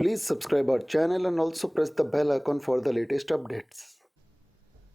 Please subscribe our channel and also press the bell icon for the latest updates.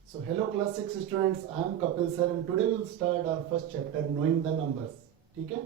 So hello class 6 students, I am Kapil sir and today we will start our first chapter knowing the numbers. ठीक है?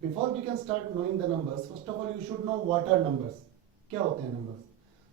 Before we can start knowing the numbers, first of all you should know what are numbers. क्या होते हैं numbers?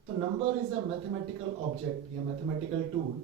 तो number is a mathematical object या mathematical tool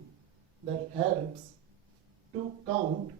that helps to count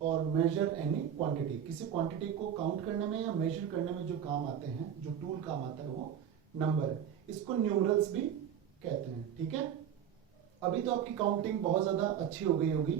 और measure any quantity. किसी quantity को count करने में या measure करने में जो काम आते हैं, जो tool काम आता है वो number है. इसको numerals भी कहते हैं. ठीक है? अभी तो आपकी काउंटिंग बहुत ज्यादा अच्छी हो गई होगी,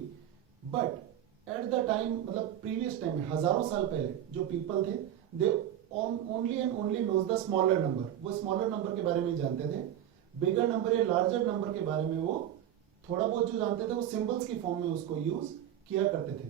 बट एट द टाइम मतलब प्रीवियस टाइम में हजारों साल पहले जो पीपल थे they only and only knows the smaller number. वो स्मॉलर नंबर के बारे में ही जानते थे. बिगर नंबर या लार्जर नंबर के बारे में वो थोड़ा बहुत जो जानते थे वो सिंबल्स की फॉर्म में उसको यूज किया करते थे.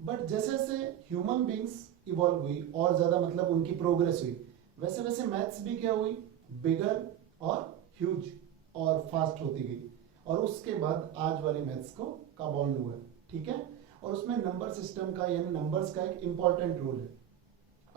बट जैसे जैसे ह्यूमन बींग्स इवॉल्व हुई और ज्यादा मतलब उनकी प्रोग्रेस हुई, वैसे वैसे मैथ्स भी क्या हुई, बिगर और ह्यूज और फास्ट होती गई. और उसके बाद आज वाली मैथ्स को का बॉर्न हुआ. ठीक है? और उसमें नंबर सिस्टम का यानी नंबर्स का एक इंपॉर्टेंट रोल है.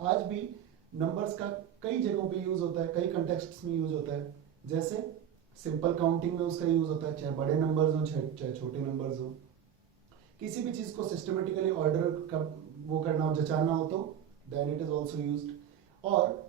आज भी नंबर्स का कई जगहों पे यूज होता है, कई कंटेक्स्ट्स में यूज होता है. जैसे सिंपल काउंटिंग में उसका यूज होता है, चाहे बड़े नंबर्स हो चाहे छोटे नंबर्स हो. किसी भी चीज को सिस्टमेटिकली ऑर्डर वो करना हो, जचाना हो तो then it is also used. और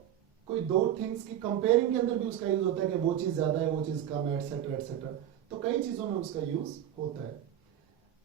कोई दो थिंग्स की कंपेयरिंग के अंदर भी उसका यूज होता है कि वो चीज ज्यादा है वो चीज कम है, एटसेट्रा एटसेट्रा. तो कई चीजों में उसका यूज होता है.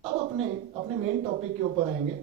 अब अपने अपने मेन टॉपिक के ऊपर आएंगे,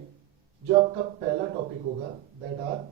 जो आपका पहला टॉपिक होगा, that are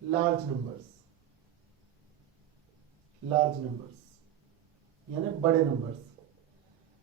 large numbers. Large numbers यानी बड़े नंबर्स.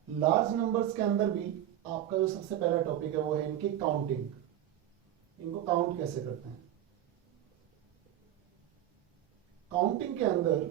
लार्ज नंबर्स के अंदर भी आपका जो सबसे पहला टॉपिक है वो है इनकी काउंटिंग. इनको काउंट कैसे करते हैं. काउंटिंग के अंदर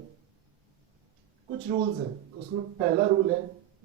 कुछ रूल्स हैं. उसमें पहला रूल है,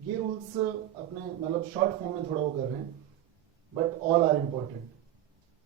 ये रूल्स अपने मतलब शॉर्ट फॉर्म में थोड़ा वो कर रहे हैं, बट ऑल आर इंपॉर्टेंट.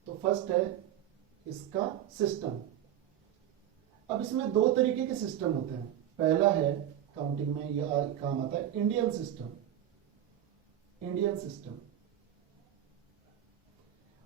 तो फर्स्ट है इसका सिस्टम. अब इसमें दो तरीके के सिस्टम होते हैं. पहला है काउंटिंग में ये काम आता है इंडियन सिस्टम. Indian system.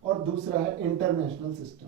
और दूसरा है इंटरनेशनल सिस्टम.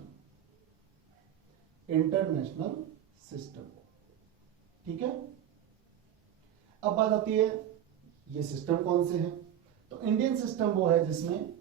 International system. ठीक है? अब बात आती है ये सिस्टम कौन से हैं. तो इंडियन सिस्टम वो है जिसमें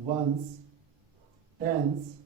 ones, tens,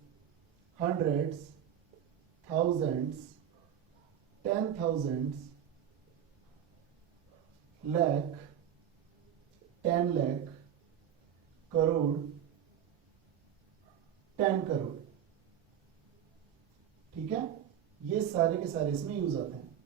hundreds, thousands, 10,000s, lakh, 10 lakh, crore, 10 crore. ठीक है? ये सारे के सारे इसमें यूज आते हैं.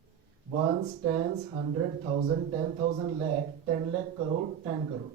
Ones, tens, 100,000, 10,000, lakh, 10 lakh, crore, 10 crore.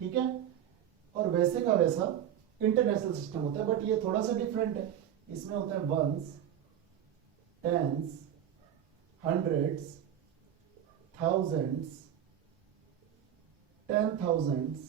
ठीक है? और वैसे का वैसा इंटरनेशनल सिस्टम होता है, बट ये थोड़ा सा डिफरेंट है. इसमें होता है ones, tens, hundreds, thousands, 10,000s,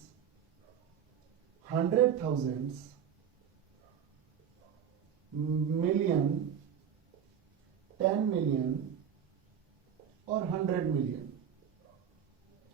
100,000s, million, 10 million और 100 मिलियन.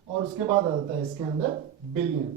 और उसके बाद आ जाता है इसके अंदर बिलियन.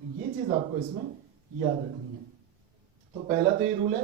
तो ये चीज आपको इसमें याद रखनी है. तो पहला तो ये रूल है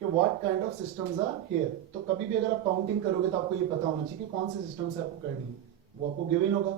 कि what kind of systems are here. तो कभी भी अगर आप काउंटिंग करोगे तो आपको ये पता होना चाहिए कि कौन से सिस्टम से आपको करनी है, वो आपको गिवन होगा.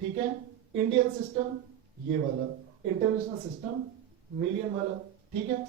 ठीक है? इंडियन सिस्टम ये वाला, इंटरनेशनल सिस्टम मिलियन वाला. ठीक है?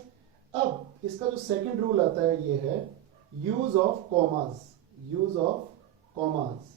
अब इसका जो सेकंड रूल आता है ये है use of commas. Use of commas.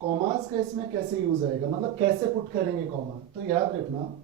Commas का इसमें कैसे यूज आएगा, मतलब कैसे पुट करेंगे कॉमा. तो याद रखना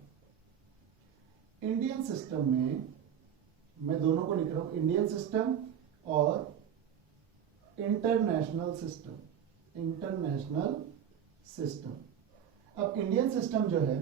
इंडियन सिस्टम में, मैं दोनों को लिख रहा हूं, इंडियन सिस्टम और इंटरनेशनल सिस्टम. International system. अब इंडियन सिस्टम जो है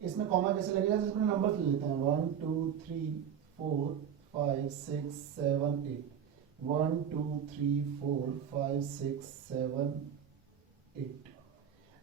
इसमें कॉमा कैसे लगेगा, जिसमें नंबर ले लेते हैं 1 2 3 4 5 6 7 8. 1 2 3 4 5 6 7 8.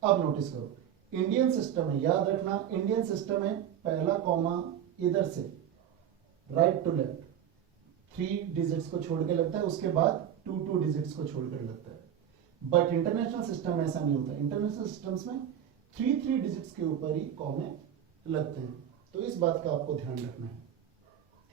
अब नोटिस करो इंडियन सिस्टम है, याद रखना इंडियन सिस्टम है, पहला कॉमा इधर से राइट टू लेफ्ट 3 डिजिट्स को छोड़ के लगता है, उसके बाद 2 डिजिट्स को छोड़कर लगता है. बट इंटरनेशनल सिस्टम में ऐसा नहीं होता. इंटरनेशनल सिस्टम्स में 3 डिजिट्स के ऊपर ही कॉमे लगते हैं. तो इस बात का आपको ध्यान रखना है.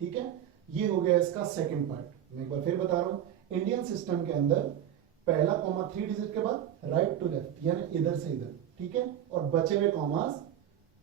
ठीक है? ये हो गया इसका सेकंड पार्ट. मैं एक बार फिर बता रहा हूं, इंडियन सिस्टम के अंदर पहला कॉमा 3 डिजिट के बाद राइट टू लेफ्ट यानी इधर से इधर, ठीक है, और बचे हुए कॉमास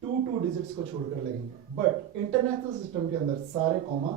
2 डिजिट्स को छोड़कर लगेंगे। बट इंटरनेशनल सिस्टम के अंदर सारे कॉमा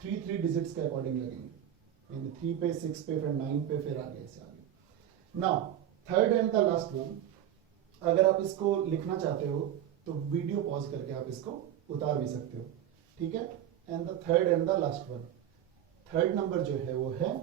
3 डिजिट्स के अकॉर्डिंग लगेंगे, यानी 3 पे, 6 पे, फिर 9 पे, फिर आगे से आगे। Now third and the last one, अगर आप इसको लिखना चाहते हो तो वीडियो पॉज करके आप इसको उतार भी सकते हो, ठीक है। And the third and the last one, third number जो है वो है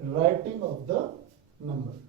writing of the number,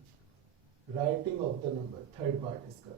writing of the number, third part इसका।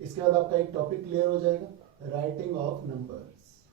इसके बाद आपका एक टॉपिक क्लियर हो जाएगा, राइटिंग ऑफ नंबर्स।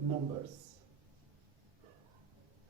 नंबर्स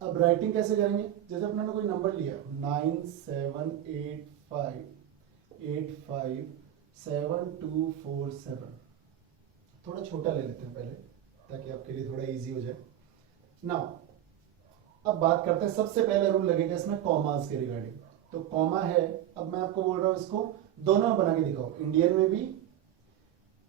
अब राइटिंग कैसे करेंगे, जैसे अपने ने कोई नंबर लिया 9785857247, थोड़ा छोटा ले लेते हैं पहले ताकि आपके लिए थोड़ा इजी हो जाए। नाउ अब बात करते हैं, सबसे पहला रूल लगेगा इसमें कॉमास के रिगार्डिंग। तो कॉमा है, अब मैं आपको बोल रहा हूं इसको दोनों में बना के दिखाओ, इंडियन में भी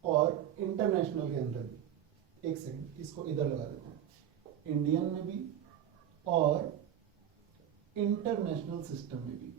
और इंटरनेशनल के अंदर भी। एक सेकंड, इसको इधर लगा देते हैं, इंडियन में भी और इंटरनेशनल सिस्टम में भी।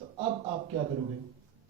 तो अब आप क्या करोगे,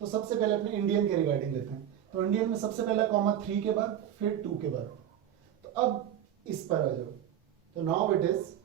तो सबसे पहले अपने इंडियन के रिगार्डिंग लेते हैं। तो इंडियन में सबसे पहला कॉमा 3 के बाद, फिर 2 के बाद। तो अब इस पर आ जाओ, तो नाउ इट इज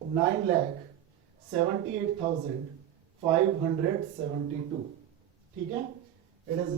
9,78,572, ठीक है। It is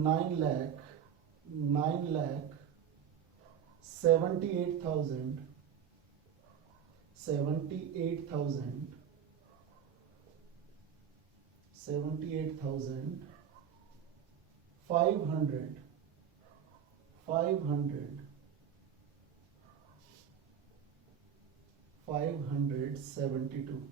9,78,572,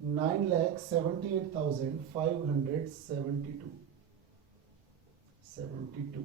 9,78,572।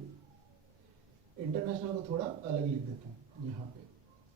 इंटरनेशनल को थोड़ा अलग लिख देते हैं यहाँ पे।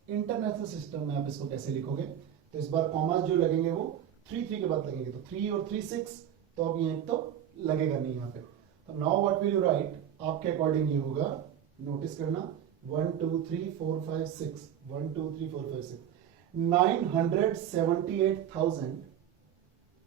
इंटरनेशनल सिस्टम में आप इसको कैसे लिखोगे, तो इस बार कॉमास जो लगेंगे वो 3 के बाद लगेंगे, तो 3 और 3 6, तो अब ये तो लगेगा नहीं यहाँ पे। तो now what will you right, आपके अकॉर्डिंग ये होगा, नोटिस करना 1 2 3 4 5 6, 1 2 3 4 5 6, 978,000,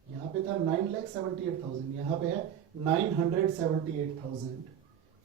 यहाँ पे था 9,78,000, यहाँ पे है 978,572,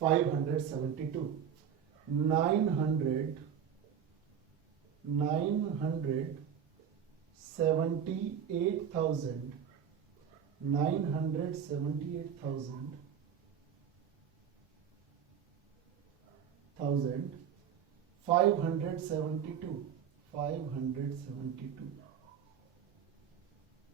572,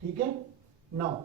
ठीक है। नाउ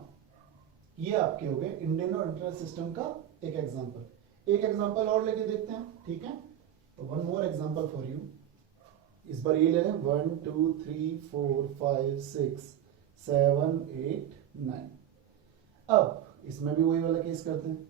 ये आपके हो गए इंडियन और इंटरनेशनल सिस्टम का एक एग्जांपल। एक एग्जांपल और लेके देखते हैं, ठीक है। तो one more example for you, इस बार ये ले लें 1 2 3 4 5 6 7 8 9। अब इसमें भी वही वाला केस करते हैं।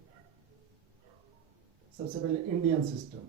सबसे पहले इंडियन सिस्टम,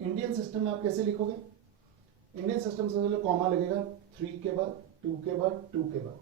इंडियन सिस्टम में आप कैसे लिखोगे, इंडियन सिस्टम से पहले कॉमा लगेगा 3 के बाद, 2 के बाद, 2 के बाद,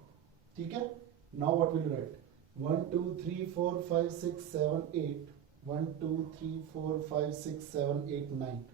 ठीक है। Now what will you right, 1 2 3 4 5 6 7 8, 1 2 3 4 5 6 7 8 9।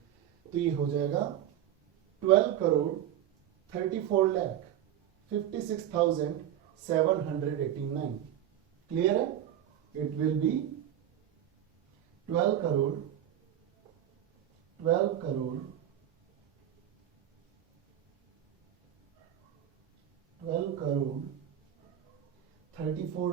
तो ये हो जाएगा 12,34,56,789। क्लियर है, it will be 12 crore 34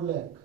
lakh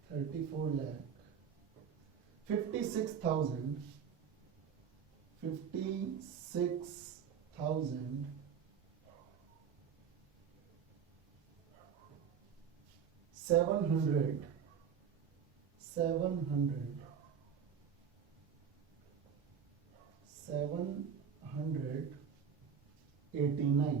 789,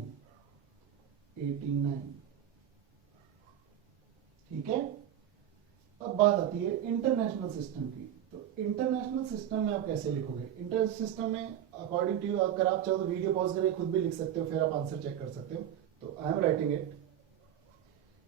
ठीक है। अब बात आती है इंटरनेशनल सिस्टम की। तो इंटरनेशनल सिस्टम में आप कैसे लिखोगे, इंटरनेशनल सिस्टम में अकॉर्डिंग टू यू, अगर आप चाहो तो वीडियो पॉज करके खुद भी लिख सकते हो, फिर आप आंसर चेक कर सकते हो। तो I am writing it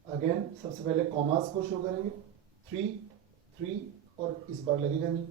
again. सबसे पहले कॉमास को शो करेंगे 3 3, और इस बार लगेगा नहीं,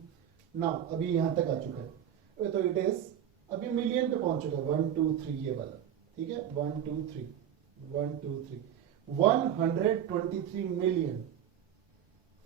नाउ अभी यहाँ तक आ चुका है, तो इट इज अभी मिलियन पे पहुंच चुका है, 1 2 3 ये वाला, ठीक है, 1 2 3 1 2 3 123 मिलियन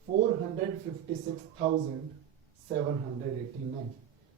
456,789,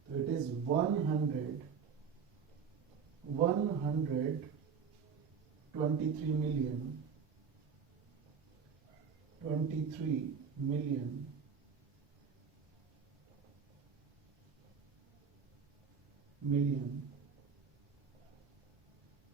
तो इट इज 123 मिलियन 23 मिलियन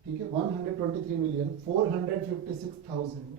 ठीक है, 123 मिलियन 456,000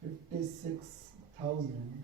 56,789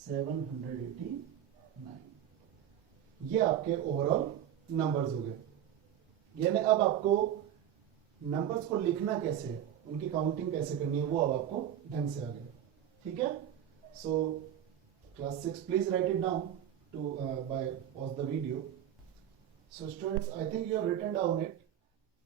789 ये आपके ओवरऑल नंबर्स हो गए। यानी अब आपको नंबर्स को लिखना कैसे है, उनकी काउंटिंग कैसे करनी है, वो अब आपको ढंग से आ गया, ठीक है। So class 6 please write it down to by pause the video. So students I think you have written down it.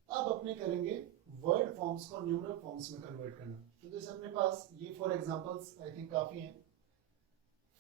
अब अपने करेंगे वर्ड फॉर्म्स को न्यूमरल फॉर्म्स में कन्वर्ट करना। तो जैसे अपने पास ये फॉर एग्जांपल्स आई थिंक काफी हैं।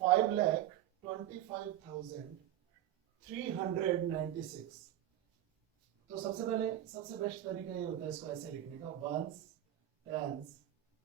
5,25,396। तो सबसे पहले सबसे बेस्ट तरीका ये होता है इसको ऐसे लिखने का, once, tens,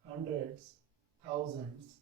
hundreds, thousands,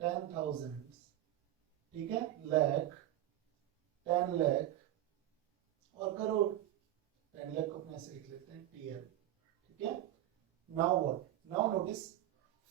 10,000s, ठीक है, लाख, 10 लाख और करोड़। 10 लाख को अपने ऐसे लिख लेते हैं TL, ठीक है। नाउ व्हाट, नाउ नोटिस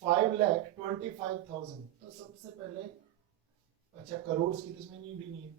5,25,000, तो सबसे पहले अच्छा करोड़ की तो इसमें नीड ही नहीं है,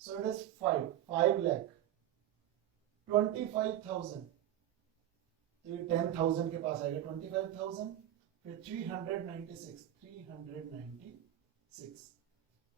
सो इट इज 5 लाख 25,000, तो ये 10,000 के पास आएगा 25,000, फिर 396,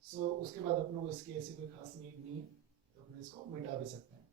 सो उसके बाद अपने को इसकी ऐसी कोई खास नीड नहीं है, तो अपने इसको मिटा भी सकते हैं।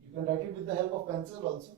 You can write it with the help of pencil also.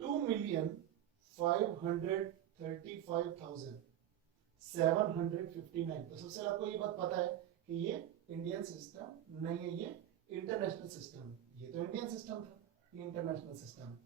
2,535,759। तो सबसे आपको ये बात पता है कि ये इंडियन सिस्टम नहीं है, ये इंटरनेशनल सिस्टम है। ये तो इंडियन सिस्टम था, ये इंटरनेशनल सिस्टम है।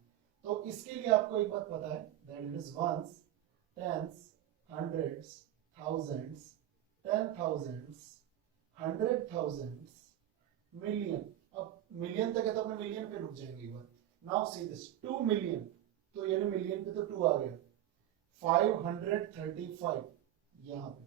तो इसके लिए आपको एक बात पता है, that it is ones, tens, hundreds, thousands, 10,000s, 100,000s, million. अब मिलियन तक है तो अपने मिलियन पे रुक जाएंगे एक बार। नाउ सी दिस 2 मिलियन, तो यानी मिलियन पे तो 2 आ गया। 535 यहाँ पे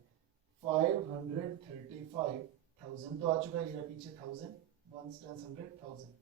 535,000 तो आ चुका है, ये पीछे 1000, 1 10 100 1000,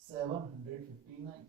759,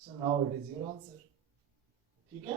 so now it is your answer, ठीक है।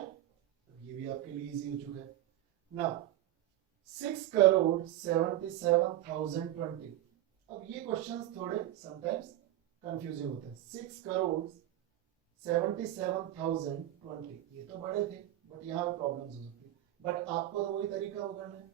ये भी आपके लिए इजी हो चुका है। नाउ 6,77,020। अब ये क्वेश्चंस थोड़े समटाइम्स कंफ्यूजिंग होते हैं। 6,77,020, ये तो बड़े थे, बट यहाँ पे प्रॉब्लम्स हो सकती है, बट आपको तो वही तरीका वो करना है।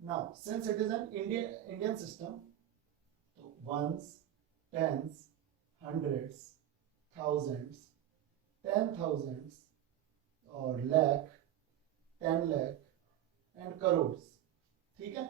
Now since it is an Indian system, तो ones, tens, hundreds, thousands, 10,000s और लाख, 10 लाख एंड करोड़, ठीक है।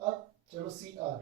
अब चलो CR,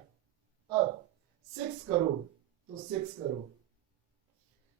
अब 6 करोड़, तो 6 करोड़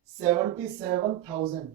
77,000,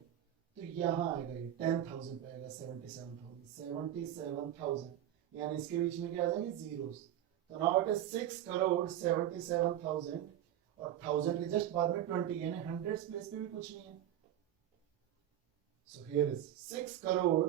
तो यहां आएगा ये 10,000 पे आएगा 77,000, यानी इसके बीच में क्या आ जाएंगे जीरोस। तो नाउ इट इज 6 करोड़ 77,000 और 1000 के जस्ट बाद में 20, यानी हंड्रेड्स प्लेस पे भी कुछ नहीं है। सो हियर इज 6 करोड़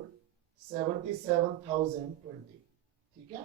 77,020, ठीक है।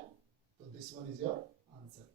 तो this one is your answer.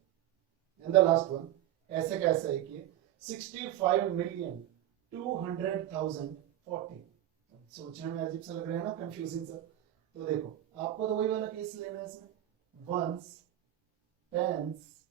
And the last one ऐसे कैसा है कि 65,200,040। सोचने में अजीब सा लग रहा है ना, कंफ्यूजिंग सा। तो देखो आपको तो वही वाला केस लेना है इसमें, once, tens,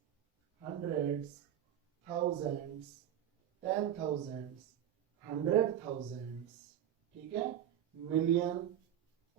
hundreds, thousands, 10,000s, 100,000s, ठीक है, मिलियन,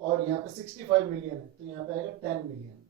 और यहाँ पे 65 मिलियन है, तो यहाँ पे आएगा 10 मिलियन।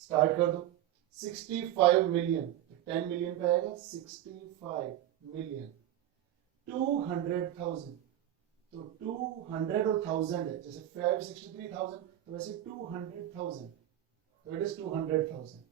स्टार्ट कर दो, 65 मिलियन, 10 मिलियन पे आएगा 65 मिलियन, 200,000, तो 200 और 1000 है, जैसे 563,000 तो वैसे 200,000, तो इट इज 200,000।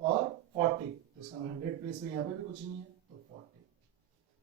और 40, तो इसका 100 प्लेस में यहाँ पे भी कुछ नहीं है, तो 40,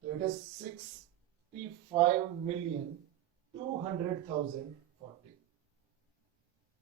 तो इट इज 65,200,040।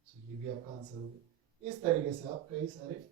सो ये भी आपका आंसर हो गया। इस तरीके से आप कई सारे,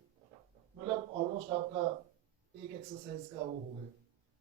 मतलब ऑलमोस्ट आपका एक एक्सरसाइज का वो हो गया।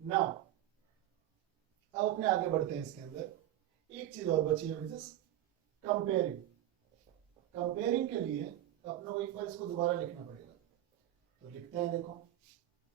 नाउ अब अपने आगे बढ़ते हैं। इसके अंदर एक चीज और बची है, विच इज कंपेयरिंग। कंपेयरिंग के लिए अपने को एक बार इसको दोबारा लिखना पड़ेगा, तो लिखते हैं। देखो,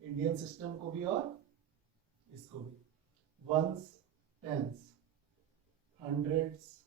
इंडियन सिस्टम को भी और इसको भी, once, tens, hundreds,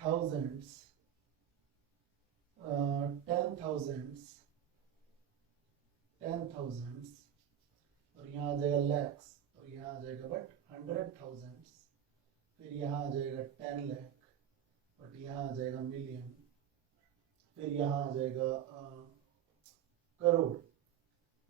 thousands, 10,000s, 10,000s, और यहाँ आ जाएगा लैक्स, और यहाँ आ जाएगा बट 100,000s, फिर यहाँ आ जाएगा 10 लाख, बट यहाँ आ जाएगा मिलियन, फिर यहाँ आ जाएगा करोड़,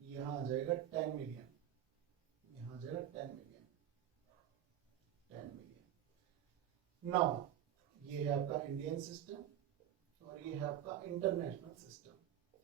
यहाँ आ जाएगा 10 मिलियन, यहाँ आ जाएगा 10 मिलियन, 10 मिलियन। नाउ ये है आपका इंडियन सिस्टम और ये है आपका इंटरनेशनल सिस्टम।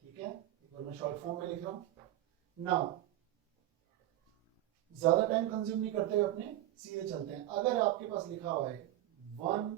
ठीक है, एक बार मैं शॉर्ट फॉर्म में लिख रहा हूं। नाउ ज्यादा टाइम कंज्यूम नहीं करते हुए अपने सीधे चलते हैं। अगर आपके पास लिखा हुआ है 1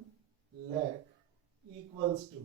lakh equals to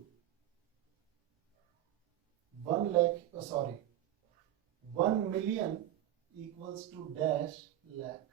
1 million equals to dash lakh.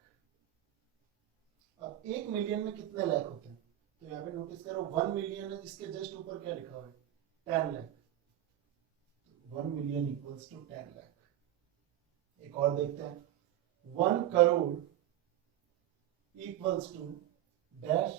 अब 1 मिलियन में कितने लाख होते हैं, तो यहाँ पे नोटिस करो 1 मिलियन है, जिसके जस्ट ऊपर क्या लिखा हुआ है 10 लाख, तो 1 मिलियन इक्वल्स टू 10 लाख। एक और देखते हैं, 1 crore equals to dash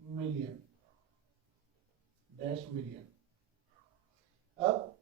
million, dash million. अब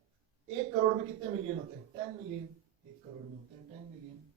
1 करोड़ में कितने मिलियन होते हैं 10 मिलियन, 1 करोड़ में होते हैं 10 मिलियन।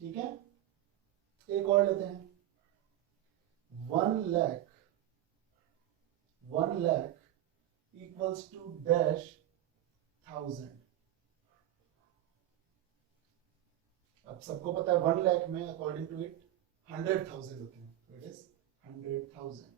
ठीक है, एक और लेते हैं, 1 लाख इक्वल्स टू डैश 1000। अब सबको पता है 1 लाख में अकॉर्डिंग टू इट 100,000 होते हैं, तो इट इज 100,000।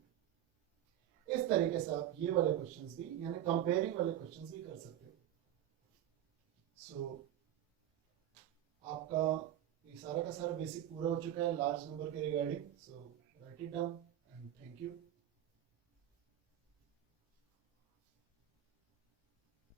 इस तरीके से आप ये वाले क्वेश्चंस भी, यानी कंपेयरिंग वाले क्वेश्चंस भी कर सकते हो। सो आपका ये सारा का सारा बेसिक पूरा हो चुका है लार्ज नंबर के regarding. So right it down and thank you.